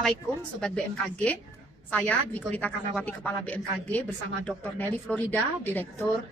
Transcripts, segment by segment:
Assalamualaikum Sobat BMKG. Saya Dwi Korita Karnawati, Kepala BMKG bersama Dr. Nelly Florida, Direktur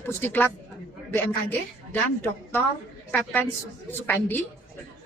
Pusdiklat BMKG, dan Dr. Pepen Supendi.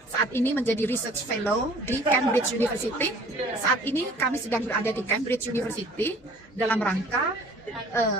Saat ini menjadi Research Fellow di Cambridge University. Saat ini kami sedang berada di Cambridge University dalam rangka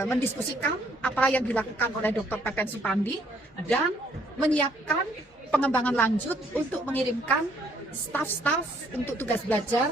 mendiskusikan apa yang dilakukan oleh Dr. Pepen Supendi dan menyiapkan pengembangan lanjut untuk mengirimkan staf-staf untuk tugas belajar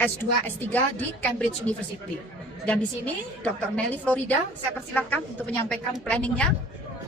S2, S3 di Cambridge University. Dan di sini Dr. Nelly Florida, saya persilakan untuk menyampaikan planningnya.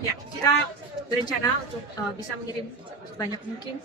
Ya, kita berencana untuk bisa mengirim sebanyak mungkin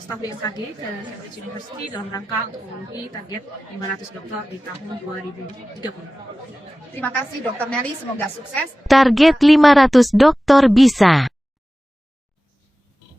staf BMKG ke Cambridge University dalam rangka untuk memenuhi target 500 dokter di tahun 2030. Terima kasih Dr. Nelly, semoga sukses. Target 500 dokter bisa.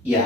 Ya,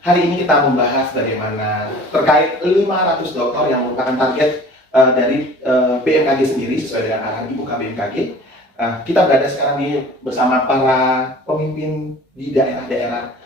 hari ini kita membahas bagaimana terkait 500 dokter yang merupakan target dari BMKG sendiri sesuai dengan arahan Ibu KBMKG. Kita berada sekarang ini bersama para pemimpin di daerah-daerah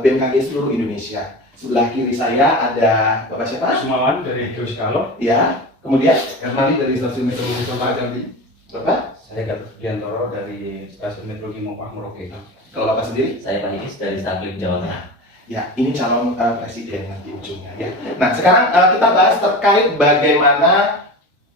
BMKG seluruh Indonesia. Sebelah kiri saya ada Bapak siapa? Sumawan dari Geoskalor. Ya, kemudian Hernani dari Stasiun Meteorologi Kota Jambi. Bapak? Saya Gatot Diantoro dari Stasiun Meteorologi Mopah Merauke. Kalau Bapak sendiri? Saya Pak Idis dari Staklim Jawa Tengah. Ya, ini calon presiden nanti ujungnya ya. Nah, sekarang kita bahas terkait bagaimana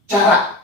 cara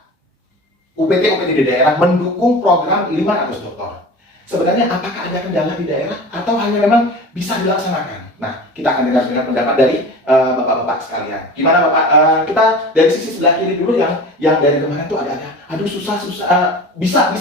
UPT di daerah mendukung program 500 dokter. Sebenarnya apakah ada kendala di daerah atau hanya memang bisa dilaksanakan? Nah, kita akan dengar pendapat dari bapak-bapak sekalian. Gimana Bapak? Kita dari sisi sebelah kiri dulu yang dari kemarin tuh ada aduh susah, bisa.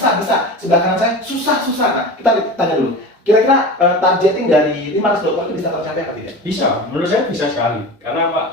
Sebelah kanan saya susah. Nah, kita tanya dulu. Kira-kira targeting dari 500 dokter itu bisa tercapai apa tidak? Bisa, menurut saya bisa sekali. Karena Pak,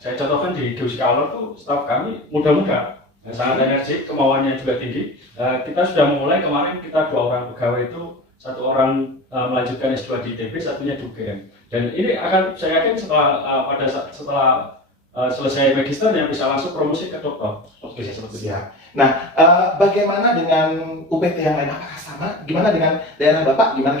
saya contohkan di Geoskalor tuh staf kami muda-muda, sangat energik, kemauannya juga tinggi. Kita sudah mulai kemarin, kita 2 orang pegawai itu, 1 orang melanjutkan S2 di ITB, satunya di UGM. Dan ini akan saya yakin setelah selesai magister yang bisa langsung promosi ke dokter. Oke, seperti itu. Nah, bagaimana dengan UPT yang lain? Apakah sama? Gimana dengan daerah Bapak? Gimana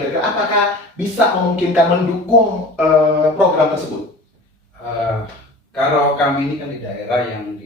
kira-kira? Apakah bisa memungkinkan mendukung program tersebut? Kalau kami ini kan di daerah yang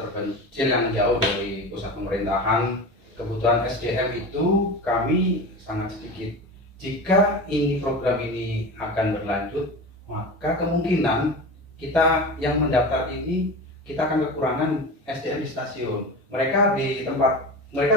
terpencil, yang jauh dari pusat pemerintahan, kebutuhan SDM itu kami sangat sedikit. Jika program ini akan berlanjut, maka kemungkinan kita yang mendaftar ini kita akan kekurangan SDM di stasiun. Mereka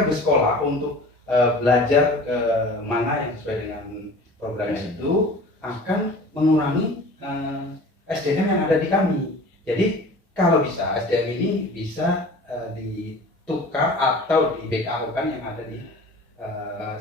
bersekolah untuk belajar ke mana yang sesuai dengan programnya itu akan mengurangi SDM yang ada di kami. Jadi kalau bisa SDM ini bisa ditukar atau di BKO kan yang ada di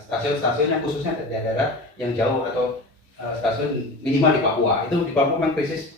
stasiun-stasiun yang khususnya di daerah yang jauh atau stasiun minimal di Papua. Itu di Papua memang krisis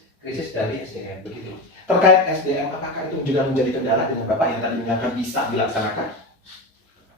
dari SDM begitu. Terkait SDM, apakah itu juga menjadi kendala dengan Bapak yang tadi mengatakan bisa dilaksanakan?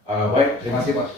Baik, terima kasih Pak.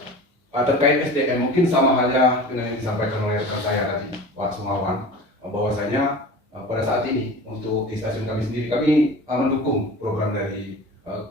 Terkait SDM mungkin sama halnya dengan yang disampaikan oleh rekan saya tadi, Pak Sumawan, bahwasanya pada saat ini untuk di stasiun kami sendiri kami mendukung program dari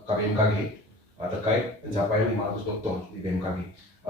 KBMKG terkait pencapaian 500 dokter di BMKG.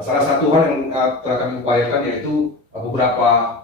Salah satu hal yang telah kami upayakan yaitu beberapa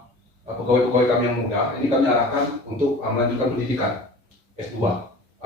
pegawai-pegawai kami yang muda ini kami arahkan untuk melanjutkan pendidikan S2.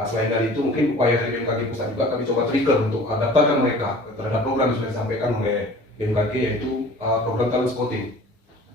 Selain dari itu mungkin upaya dari BMKG pusat juga kami coba trigger untuk adaptasi mereka terhadap program yang sudah disampaikan oleh BMKG yaitu program talent scouting.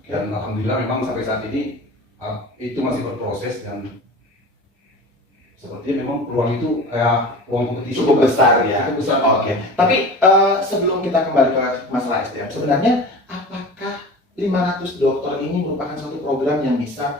Dan alhamdulillah memang sampai saat ini itu masih berproses dan sepertinya memang peluang itu peluang kompetisi Cukup besar ya. Cukup besar. Oke. Tapi sebelum kita kembali ke masalah SDM, sebenarnya apakah 500 dokter ini merupakan suatu program yang bisa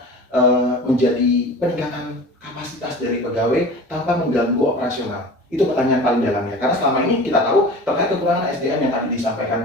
menjadi peningkatan kapasitas dari pegawai tanpa mengganggu operasional? Itu pertanyaan paling dalamnya. Karena selama ini kita tahu terkait kekurangan SDM yang tadi disampaikan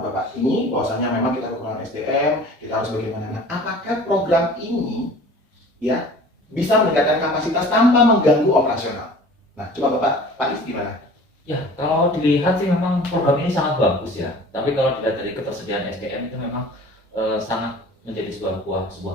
Bapak ini, bahwasanya memang kita kekurangan SDM, kita harus bagaimana. Nah, apakah program ini ya bisa meningkatkan kapasitas tanpa mengganggu operasional? Nah, coba Pak Is gimana? Ya, kalau dilihat sih memang program ini sangat bagus ya. Tapi kalau dilihat dari ketersediaan SDM itu memang sangat menjadi sebuah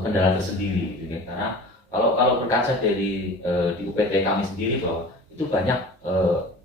kendala tersendiri gitu ya. Karena kalau berkaca dari di UPT kami sendiri bahwa itu banyak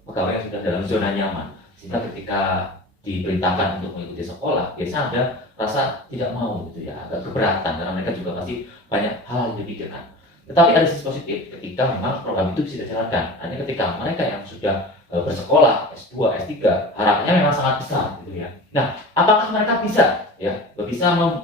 pegawai yang sudah dalam zona nyaman, sehingga ketika diperintahkan untuk mengikuti sekolah biasanya ada rasa tidak mau gitu ya, agak keberatan karena mereka juga pasti banyak hal yang dipikirkan. Tetapi ada sisi positif ketika memang program itu bisa dijalankan. Hanya ketika mereka yang sudah bersekolah S2, S3, harapannya memang sangat besar gitu ya. Nah, apakah mereka bisa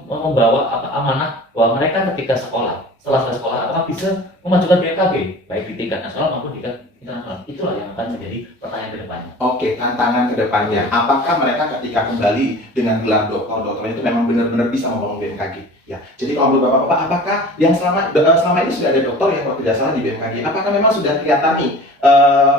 membawa amanah bahwa mereka ketika setelah selesai sekolah apakah bisa memajukan BMKG baik di tingkat nasional maupun di tingkat internasional? Itulah yang akan menjadi pertanyaan ke depannya. Oke, tantangan ke depannya. Apakah mereka ketika kembali dengan gelar dokternya itu memang benar-benar bisa membangun BMKG? Ya, jadi kalau menurut Bapak-Bapak, apakah yang selama ini sudah ada dokter yang kalau tidak salah di BMKG, apakah memang sudah kelihatan nih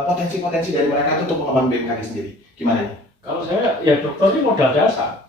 potensi-potensi dari mereka itu untuk mengembangkan BMKG sendiri? Gimana nih? Kalau saya, ya dokter ini modal dasar.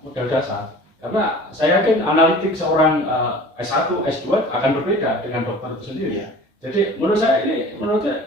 Karena saya yakin analitik seorang S1, S2 akan berbeda dengan dokter itu sendiri. Ya. Jadi menurut saya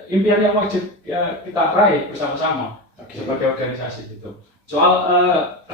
impian yang wajib ya, kita raih bersama-sama sebagai organisasi gitu. Soal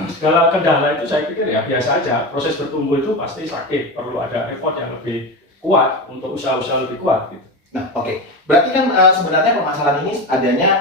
segala kendala itu saya pikir ya biasa aja. Proses bertumbuh itu pasti sakit, perlu ada effort yang lebih kuat untuk usaha-usaha lebih kuat gitu. Nah, oke. Berarti kan sebenarnya permasalahan ini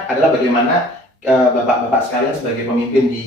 adalah bagaimana Bapak-bapak sekalian sebagai pemimpin di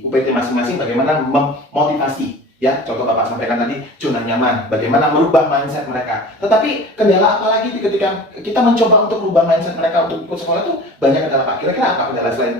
UPT masing-masing bagaimana memotivasi, ya, contoh Bapak sampaikan tadi zona nyaman, bagaimana merubah mindset mereka. Tetapi kendala apa lagi ketika kita mencoba untuk merubah mindset mereka untuk ikut sekolah itu banyak kendala Pak. Kira-kira apa kendala selain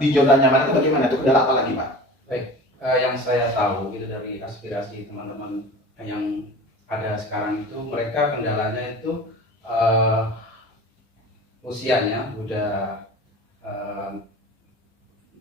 di zona nyaman itu bagaimana? Itu kendala apa lagi Pak? Baik, yang saya tahu itu dari aspirasi teman-teman yang ada sekarang itu mereka kendalanya itu usianya udah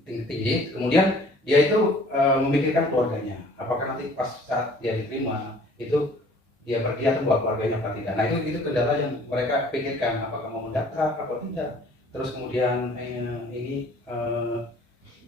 tinggi, kemudian dia itu memikirkan keluarganya. Apakah nanti pas saat dia diterima itu dia pergi atau bawa keluarganya apa tidak? Nah itu kendala yang mereka pikirkan. Apakah mau mendaftar atau tidak? Terus kemudian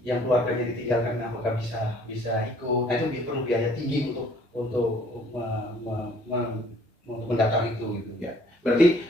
yang keluarganya ditinggalkan apakah bisa ikut? Nah itu perlu biaya tinggi untuk mendaftar itu gitu. Ya. Berarti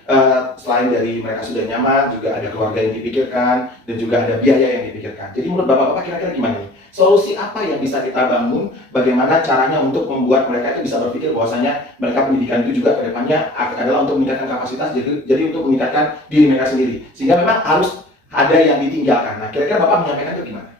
selain dari mereka sudah nyaman, juga ada keluarga yang dipikirkan, dan juga ada biaya yang dipikirkan. Jadi menurut Bapak-Bapak kira-kira gimana nih? Solusi apa yang bisa kita bangun? Bagaimana caranya untuk membuat mereka itu bisa berpikir bahwasanya mereka pendidikan itu juga kedepannya adalah untuk meningkatkan kapasitas, jadi untuk meningkatkan diri mereka sendiri. Sehingga memang harus ada yang ditinggalkan. Nah kira-kira Bapak menyampaikan itu gimana?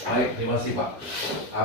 Baik, terima kasih Pak.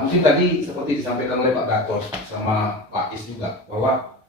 Mungkin tadi seperti disampaikan oleh Pak Gatot sama Pak Is juga bahwa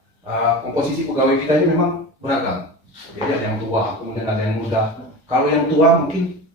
komposisi pegawai kita ini memang beragam. Jadi ada yang tua, kemudian ada yang muda. Kalau yang tua mungkin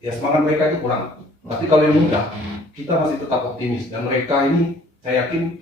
ya semangat mereka itu kurang. Tapi kalau yang muda, kita masih tetap optimis. Dan mereka ini saya yakin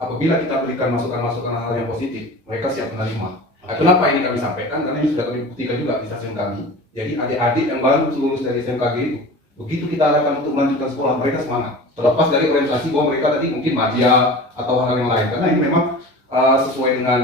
apabila kita berikan masukan-masukan hal yang positif, mereka siap menerima. Kenapa ini kami sampaikan? Karena ini sudah kami buktikan juga di stasiun kami. Jadi adik-adik yang baru lulus dari SMKG itu, begitu kita arahkan untuk melanjutkan sekolah, mereka semangat. Terlepas dari orientasi bahwa mereka tadi mungkin media atau hal yang lain. Karena ini memang sesuai dengan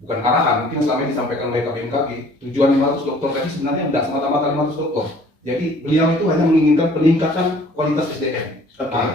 bukan arahan, mungkin selama ini disampaikan oleh KBMKG, tujuan 500 dokter tadi sebenarnya tidak semata-mata 500 dokter. Jadi beliau itu hanya menginginkan peningkatan kualitas SDM.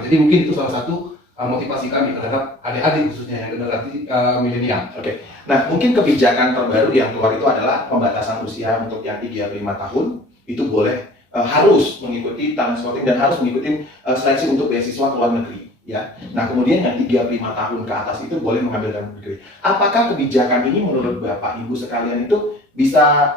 Jadi mungkin itu salah satu motivasi kami terhadap adik-adik khususnya yang generasi milenial. Oke. Nah mungkin kebijakan terbaru yang keluar itu adalah pembatasan usia untuk yang 35 tahun itu boleh harus mengikuti talent scouting dan harus mengikuti seleksi untuk beasiswa ke luar negeri. Ya. Nah kemudian yang 35 tahun ke atas itu boleh mengambil dalam negeri. Apakah kebijakan ini menurut Bapak Ibu sekalian itu bisa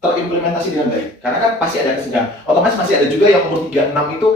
terimplementasi dengan baik? Karena kan pasti ada kesenjangan. Otomatis masih ada juga yang umur 36 itu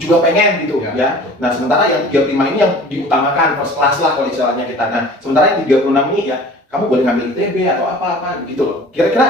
juga pengen gitu ya. Nah sementara yang 35 ini yang diutamakan first class lah kalau istilahnya kita. Nah sementara yang 36 ini ya kamu boleh ngambil ITB atau apa-apa gitu loh. Kira-kira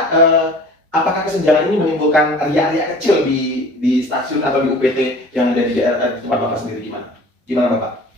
apakah kesenjangan ini menimbulkan area-area kecil di stasiun atau di UPT yang ada di daerah di tempat Bapak sendiri gimana? Gimana Bapak?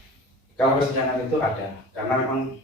Kalau kesenjangan itu ada, karena memang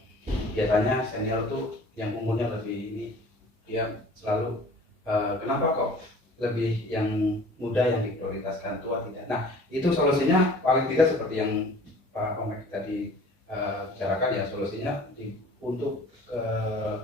biasanya senior tuh yang umurnya lebih ini dia selalu kenapa kok lebih yang muda yang diprioritaskan, tua tidak. Nah itu solusinya paling tidak seperti yang Pak Omek tadi bicarakan ya, solusinya untuk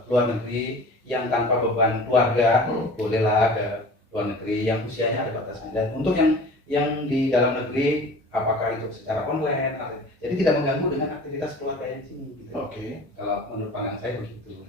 luar negeri yang tanpa beban keluarga bolehlah ke luar negeri yang usianya ada batasnya. Dan untuk yang di dalam negeri apakah itu secara online, jadi tidak mengganggu dengan aktivitas keluarga yang sini. Gitu. Oke. Kalau menurut pandangan saya begitu.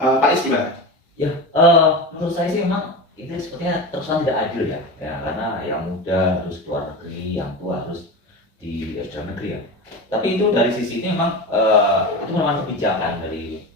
Pak Is gimana? Ya, menurut saya sih memang itu sepertinya terkesan tidak adil ya, karena yang muda harus keluar negeri, yang tua harus di dalam negeri ya. Tapi itu dari sisi ini memang itu memang kebijakan dari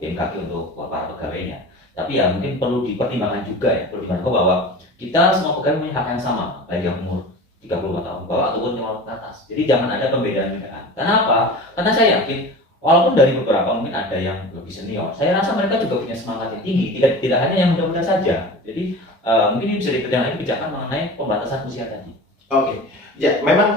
BMKG untuk para pegawainya. Tapi ya mungkin perlu dipertimbangkan juga ya, perlu dipertimbangkan bahwa kita semua pegawai punya hak yang sama, baik yang umur 35 tahun bawah ataupun 50 ke atas. Jadi jangan ada pembedaan-pembedaan. Karena apa? Karena saya yakin Walaupun dari beberapa mungkin ada yang lebih senior, saya rasa mereka juga punya semangat yang tinggi, tidak hanya yang muda-muda saja. Jadi mungkin ini bisa dikerjakan lagi kebijakan mengenai pembatasan usia tadi. Oke, ya memang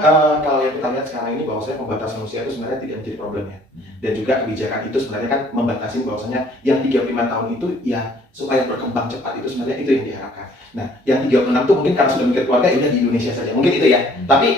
kalau yang kita lihat sekarang ini bahwasanya pembatasan usia itu sebenarnya tidak menjadi problem ya. Dan juga kebijakan itu sebenarnya kan membatasi bahwasanya yang 35 tahun itu ya supaya berkembang cepat itu sebenarnya itu yang diharapkan. Nah, yang 36 itu mungkin karena sudah mikir keluarga ya udah di Indonesia saja, mungkin itu ya. Tapi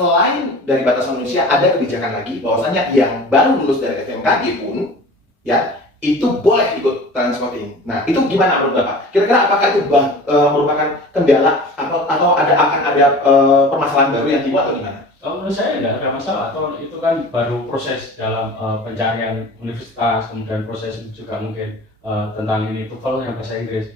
selain dari batasan usia ada kebijakan lagi bahwasanya yang baru lulus dari FMKG pun ya itu boleh ikut transporting. Nah, itu gimana menurut Bapak? Kira-kira apakah itu merupakan kendala atau akan ada permasalahan baru yang timbul atau gimana? Kalau menurut saya tidak ada masalah, atau itu kan baru proses dalam pencarian universitas, kemudian proses juga mungkin tentang ini TOEFL yang bahasa Inggris.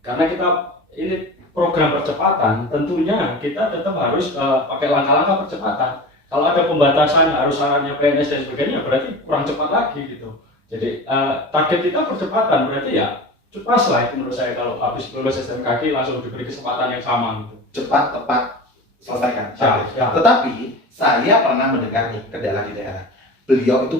Karena kita ini program percepatan, tentunya kita tetap harus pakai langkah-langkah percepatan. Kalau ada pembatasan harus syaratnya PNS dan sebagainya, berarti kurang cepat lagi gitu. Jadi target kita percepatan, berarti ya cepat lah itu menurut saya kalau habis lulus SMKG langsung diberi kesempatan yang sama gitu. Cepat, tepat, selesaikan. Ya. Tetapi saya pernah mendengar nih kendala di daerah. Beliau itu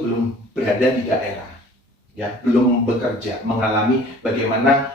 belum berada di daerah, ya, belum bekerja, mengalami bagaimana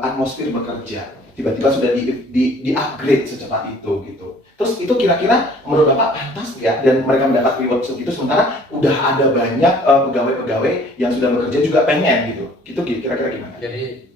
atmosfer bekerja. Tiba-tiba sudah di upgrade secepat itu gitu. Terus itu kira-kira menurut Bapak pantas ya dan mereka mendapat reward segitu sementara udah ada banyak pegawai-pegawai yang sudah bekerja juga pengen gitu. Gitu kira-kira gimana? Jadi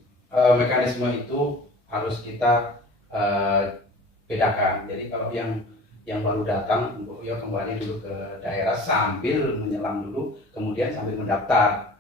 mekanisme itu harus kita bedakan. Jadi kalau yang baru datang, ya kembali dulu ke daerah sambil menyelam dulu, kemudian sambil mendaftar.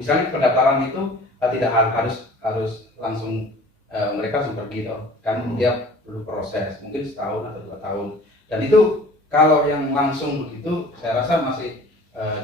Misalnya pendaftaran itu tidak harus langsung mereka langsung pergi toh, kan dia perlu proses, mungkin setahun atau 2 tahun. Dan itu kalau yang langsung begitu, saya rasa masih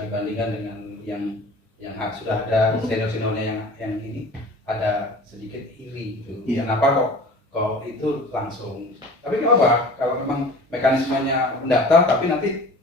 dibandingkan dengan yang sudah ada senior-seniornya yang ini ada sedikit iri gitu. Iya. Kenapa kok itu langsung? Tapi nggak apa, kalau memang mekanismenya mendaftar, tapi nanti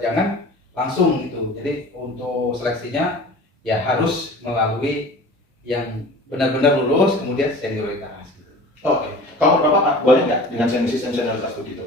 jangan langsung gitu. Jadi untuk seleksinya ya harus melalui yang benar-benar lulus kemudian senioritas. Oke. Kalau menurut Bapak boleh nggak dengan sistem senioritas begitu?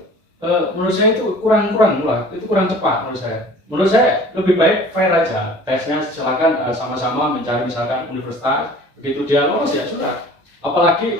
Menurut saya itu kurang lah, itu kurang cepat menurut saya. Menurut saya lebih baik fair aja, tesnya silakan sama-sama mencari misalkan universitas, begitu dia lolos ya sudah. Apalagi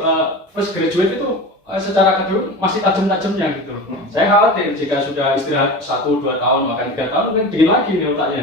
first graduate itu secara akademik masih tajam-tajamnya gitu. Saya khawatir jika sudah istirahat 1-2 tahun bahkan 3 tahun kan dingin lagi nih otaknya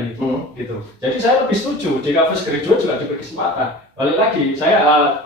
gitu. Jadi saya lebih setuju jika first graduate juga diberi kesempatan. Balik lagi,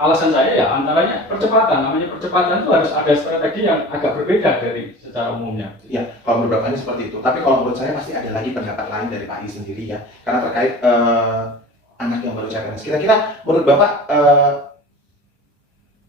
alasan saya ya antaranya percepatan. Namanya percepatan itu harus ada strategi yang agak berbeda dari secara umumnya. Ya, kalau menurut Bapak ini seperti itu. Tapi kalau menurut saya pasti ada lagi pendapat lain dari Pak I sendiri ya. Karena terkait anak yang baru CPNS. Kira-kira menurut Bapak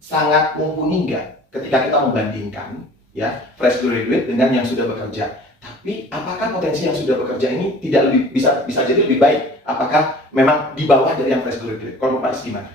sangat mumpuni nggak ketika kita membandingkan ya fresh graduate dengan yang sudah bekerja? Tapi apakah potensi yang sudah bekerja ini tidak lebih bisa jadi lebih baik? Apakah memang di bawah dari yang fresh graduate? Kalau Pak Is gimana?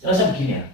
Saya rasa begini ya,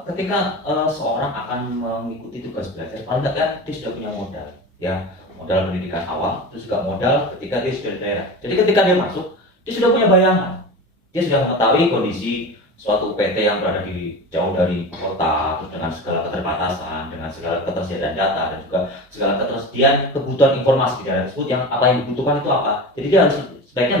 ketika seorang akan mengikuti tugas belajar, paling tidak dia sudah punya modal, ya modal pendidikan awal, terus juga modal ketika dia sudah di daerah. Jadi ketika dia masuk, dia sudah punya bayangan, dia sudah mengetahui kondisi suatu PT yang berada di jauh dari kota, terus dengan segala keterbatasan, dengan segala ketersediaan data dan juga segala ketersediaan kebutuhan informasi di daerah tersebut yang apa yang dibutuhkan itu apa. Jadi dia harus sebaiknya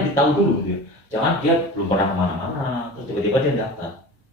lebih tahu dulu gitu ya. Jangan dia belum pernah kemana-mana, terus tiba-tiba dia daftar.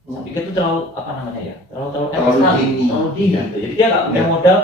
Saya pikir itu terlalu dini gitu. Jadi dia nggak punya modal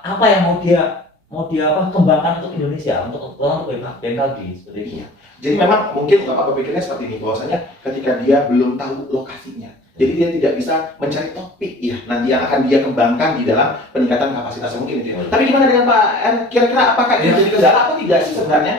apa yang mau dia kembangkan untuk Indonesia, untuk BMKG seperti itu. Jadi memang mungkin Bapak berpikirnya seperti ini, bahwasanya ketika dia belum tahu lokasinya, jadi dia tidak bisa mencari topik ya nanti yang akan dia kembangkan di dalam peningkatan kapasitas mungkin itu. Tapi gimana dengan Pak N? Kira-kira apakah ini jadi kendala atau tidak sih sebenarnya?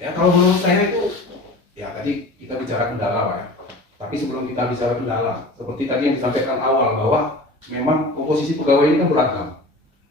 Ya kalau menurut saya itu, ya tadi kita bicara kendala Pak ya. Tapi sebelum kita bicara kendala, seperti tadi yang disampaikan awal bahwa memang komposisi pegawai ini kan beragam.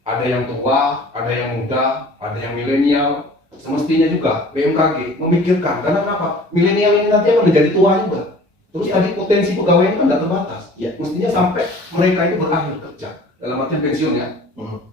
Ada yang tua, ada yang muda, ada yang milenial. Semestinya juga BMKG memikirkan, karena kenapa? Milenial ini nanti akan menjadi tua juga. Terus tadi potensi pegawai ini kan tidak terbatas. Ya. Mestinya sampai mereka itu berakhir kerja dalam artian pensiun ya.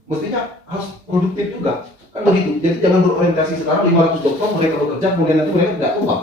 Mestinya harus produktif juga. Kan begitu. Jadi jangan berorientasi sekarang 500 dokter mereka bekerja kemudian nanti mereka tidak tua.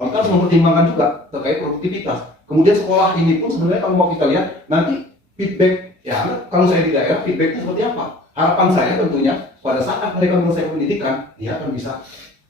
Maka harus mempertimbangkan juga terkait produktivitas. Kemudian sekolah ini pun sebenarnya kalau mau kita lihat nanti feedback ya kalau saya di daerah feedbacknya seperti apa? Harapan saya tentunya pada saat mereka menyelesaikan pendidikan dia akan bisa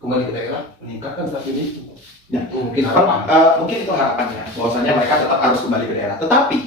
kembali ke daerah, meningkatkan staff ini. Ya, Mungkin harapan. mungkin itu harapannya, bahwasanya mereka tetap harus kembali ke daerah. Tetapi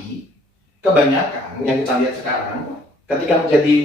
kebanyakan yang kita lihat sekarang, ketika menjadi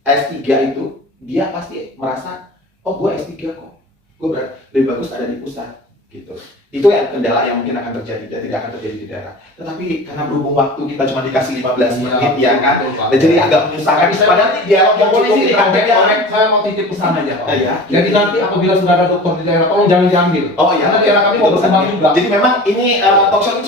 S3 itu, dia pasti merasa, oh gue S3 kok, gue lebih bagus ada di pusat, gitu. Itu yang kendala yang mungkin akan terjadi dan tidak akan terjadi di daerah. Tetapi karena berhubung waktu kita cuma dikasih 15 menit, ya kan, betul, Pak. jadi agak menyusahkan. Padahal ini dialog yang Boleh cukup sih, intelektual. saya mau titip pesan aja, Pak. Ya. Jadi nanti apabila sudah ada dokter di daerah, tolong jangan diambil. Oh iya, Karena daerah kami mau berkembang juga. Jadi memang ini talk show ini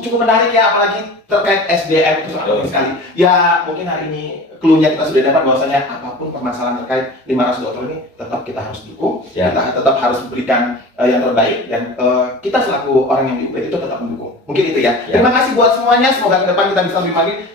cukup menarik ya, apalagi terkait SDM itu sangat penting sekali. Ya mungkin hari ini clue-nya kita sudah dapat bahwasanya apapun permasalahan terkait 500 dokter ini tetap kita harus dukung, Ya. kita tetap harus berikan yang terbaik dan kita selaku orang yang di UPT itu tetap mendukung. Mungkin itu ya. Ya. Terima kasih buat semuanya. Semoga ke depan kita bisa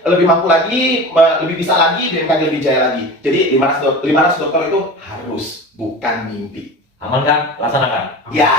lebih mampu lagi, lebih bisa lagi, BMKG lebih jaya lagi. Jadi 500 dokter itu harus, bukan mimpi. Aman kan? Laksanakan. Ya.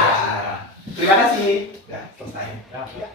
Terima kasih. Ya, selesai.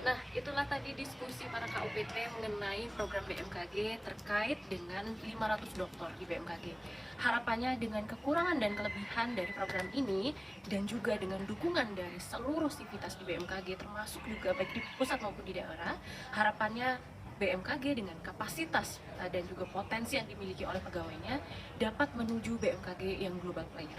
Nah, itulah tadi diskusi para KUPT mengenai program BMKG terkait dengan 500 dokter di BMKG. Harapannya dengan kekurangan dan kelebihan dari program ini dan juga dengan dukungan dari seluruh sivitas di BMKG termasuk juga baik di pusat maupun di daerah, harapannya BMKG dengan kapasitas dan juga potensi yang dimiliki oleh pegawainya dapat menuju BMKG yang global player.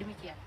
Demikian.